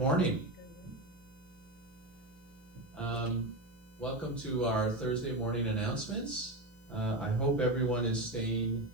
morning. Welcome to our Thursday morning announcements. I hope everyone is staying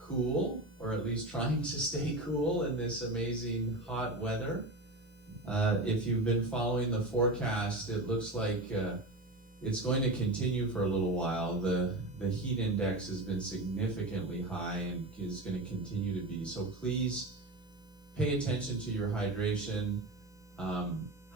cool, or at least trying to stay cool in this amazing hot weather. If you've been following the forecast, it looks like it's going to continue for a little while. The heat index has been significantly high and is going to continue to be. So please pay attention to your hydration,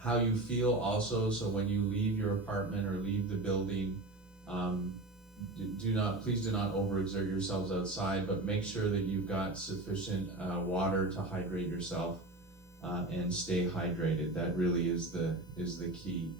how you feel also. So when you leave your apartment or leave the building, please do not overexert yourselves outside, but make sure that you've got sufficient water to hydrate yourself and stay hydrated. That really is the key.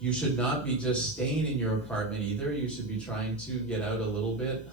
You should not be just staying in your apartment either. You should be trying to get out a little bit,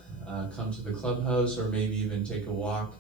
come to the clubhouse, or maybe even take a walk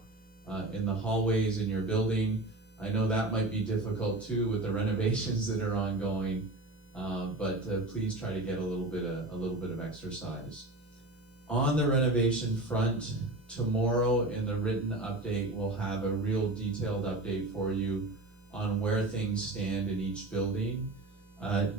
in the hallways in your building. I know that might be difficult too with the renovations that are ongoing, but please try to get a little bit of exercise. On the renovation front, tomorrow in the written update, we'll have a real detailed update for you on where things stand in each building.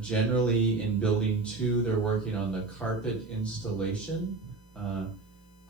Generally in building 2, they're working on the carpet installation.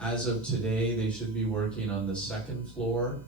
As of today, they should be working on the 2nd floor,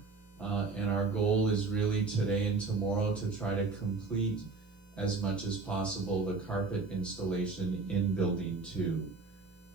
and our goal is really today and tomorrow to try to complete as much as possible the carpet installation in building 2.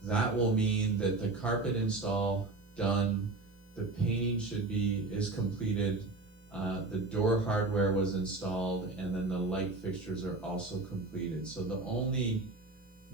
That will mean that the carpet install done, the painting is completed, the door hardware was installed, and then the light fixtures are also completed. So the only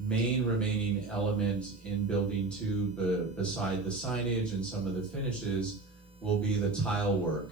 main remaining element in building 2 beside the signage and some of the finishes will be the tile work,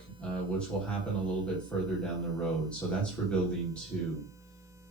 which will happen a little bit further down the road. So that's for building 2.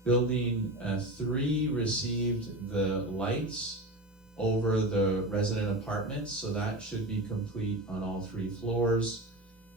Building 3 received the lights over the resident apartments, so that should be complete on all 3 floors.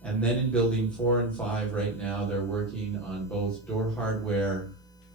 And then in building 4 and 5 right now, they're working on both door hardware,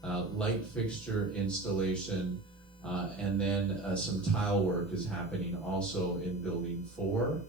light fixture installation, and then some tile work is happening also in building 4.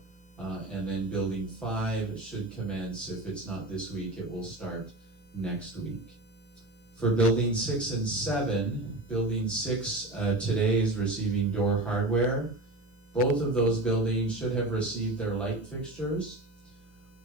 And then building 5 should commence. If it's not this week, it will start next week. For building 6 and 7, building 6 today is receiving door hardware. Both of those buildings should have received their light fixtures.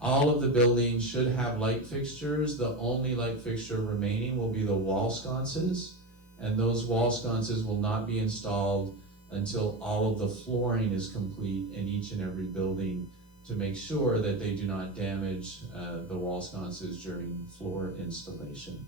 All of the buildings should have light fixtures. The only light fixture remaining will be the wall sconces, and those wall sconces will not be installed until all of the flooring is complete in each and every building to make sure that they do not damage the wall sconces during floor installation.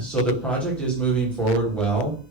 So the project is moving forward well.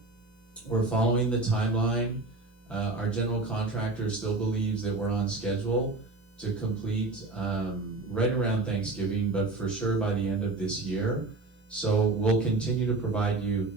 We're following the timeline. Our general contractor still believes that we're on schedule to complete right around Thanksgiving, but for sure by the end of this year. So we'll continue to provide you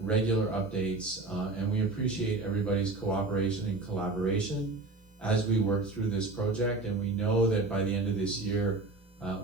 regular updates, and we appreciate everybody's cooperation and collaboration as we work through this project. And we know that by the end of this year,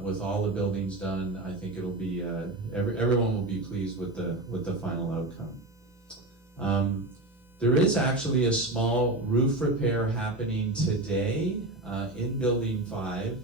with all the buildings done, I think it'll be everyone will be pleased with the final outcome. There is actually a small roof repair happening today in building 5,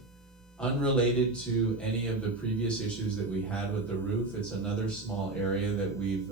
unrelated to any of the previous issues that we had with the roof. It's another small area that we've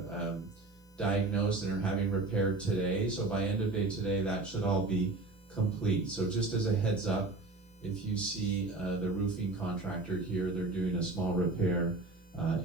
diagnosed and are having repaired today. So by end of day today, that should all be complete. So just as a heads up, if you see the roofing contractor here, they're doing a small repair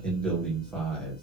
in building 5.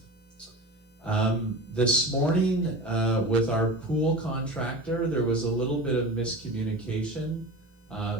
This morning with our pool contractor, there was a little bit of miscommunication.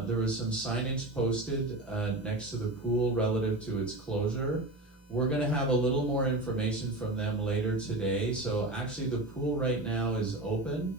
There was some signage posted next to the pool relative to its closure. We're going to have a little more information from them later today. So actually the pool right now is open,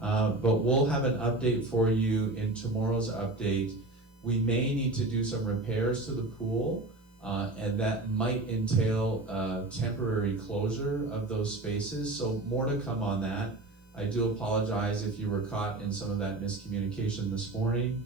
but we'll have an update for you in tomorrow's update. We may need to do some repairs to the pool, and that might entail temporary closure of those spaces. So more to come on that. I do apologize if you were caught in some of that miscommunication this morning,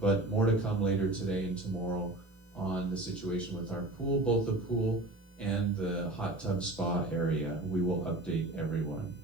but more to come later today and tomorrow on the situation with our pool, both the pool and the hot tub spa area. We will update everyone.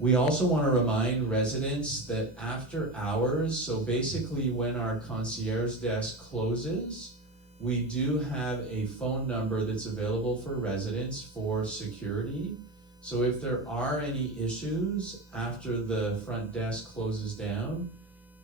We also want to remind residents that after hours, so basically when our concierge desk closes, We do have a phone number that's available for residents for security. So if there are any issues after the front desk closes down,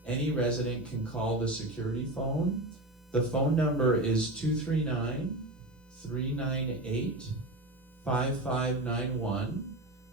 any resident can call the security phone. The phone number is 239-398-5591.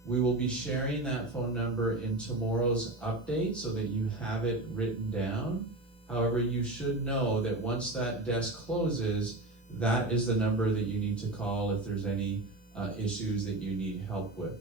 We will be sharing that phone number in tomorrow's update so that you have it written down. However, you should know that once that desk closes, that is the number that you need to call if there's any issues that you need help with.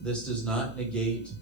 This does not negate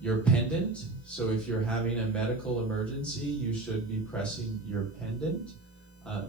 your pendant, so if you're having a medical emergency, you should be pressing your pendant.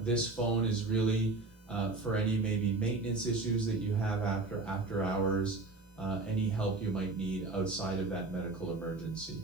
This phone is really for any maybe maintenance issues that you have after hours, any help you might need outside of that medical emergency.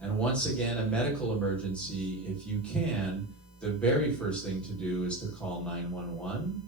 And once again, a medical emergency, if you can, the very first thing to do is to call 911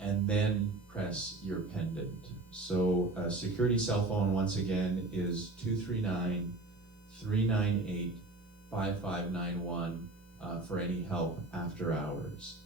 and then press your pendant. So security cell phone, once again, is 239-398-5591 for any help after hours.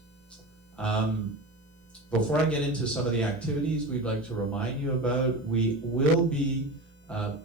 Before I get into some of the activities we'd like to remind you about, we will be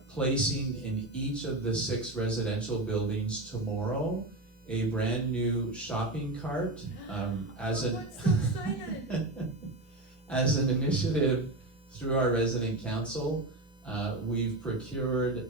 placing in each of the 6 residential buildings tomorrow a brand new shopping cart as an as an initiative through our resident council. We've procured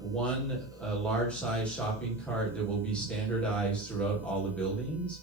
one large size shopping cart that will be standardized throughout all the buildings.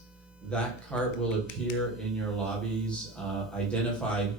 That cart will appear in your lobbies identified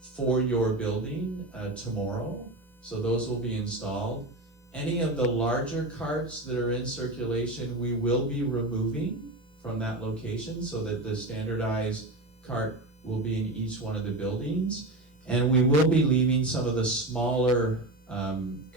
for your building tomorrow. So those will be installed. Any of the larger carts that are in circulation, we will be removing from that location so that the standardized cart will be in each one of the buildings. And we will be leaving some of the smaller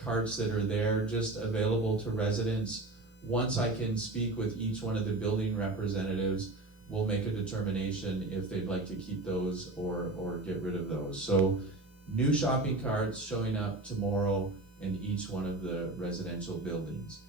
carts that are there just available to residents. Once I can speak with each one of the building representatives, we'll make a determination if they'd like to keep those or get rid of those. So new shopping carts showing up tomorrow in each one of the residential buildings.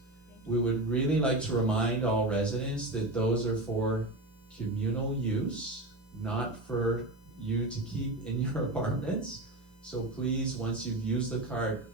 We would really like to remind all residents that those are for communal use, not for you to keep in your apartments. So please, once you've used the cart,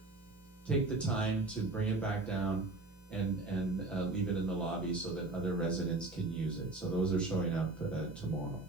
take the time to bring it back down and leave it in the lobby so that other residents can use it. So those are showing up tomorrow.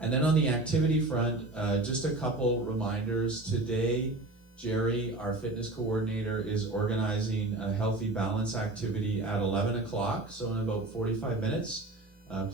And then on the activity front, just a couple reminders. Today, Jerry, our fitness coordinator, is organizing a healthy balance activity at 11 o'clock, so in about 45 minutes.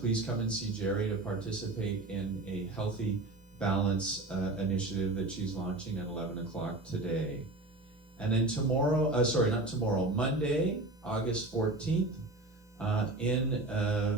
Please come and see Jerry to participate in a healthy balance initiative that she's launching at 11 o'clock today. And then Monday, August 14th, in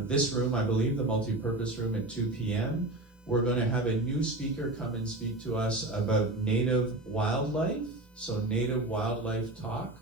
this room, I believe, the multi-purpose room at 2 p.m., we're going to have a new speaker come and speak to us about native wildlife. So native wildlife talk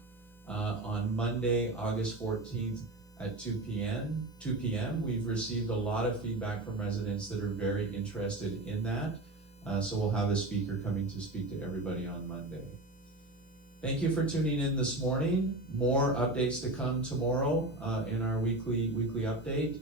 on Monday, August 14th at 2 p.m. We've received a lot of feedback from residents that are very interested in that. So we'll have a speaker coming to speak to everybody on Monday. Thank you for tuning in this morning. More updates to come tomorrow in our weekly update.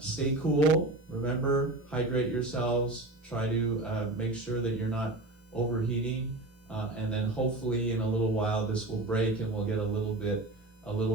Stay cool. Remember, hydrate yourselves. Try to make sure that you're not overheating. And then hopefully in a little while this will break and we'll get a little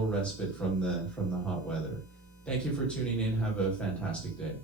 respite from the hot weather. Thank you for tuning in. Have a fantastic day.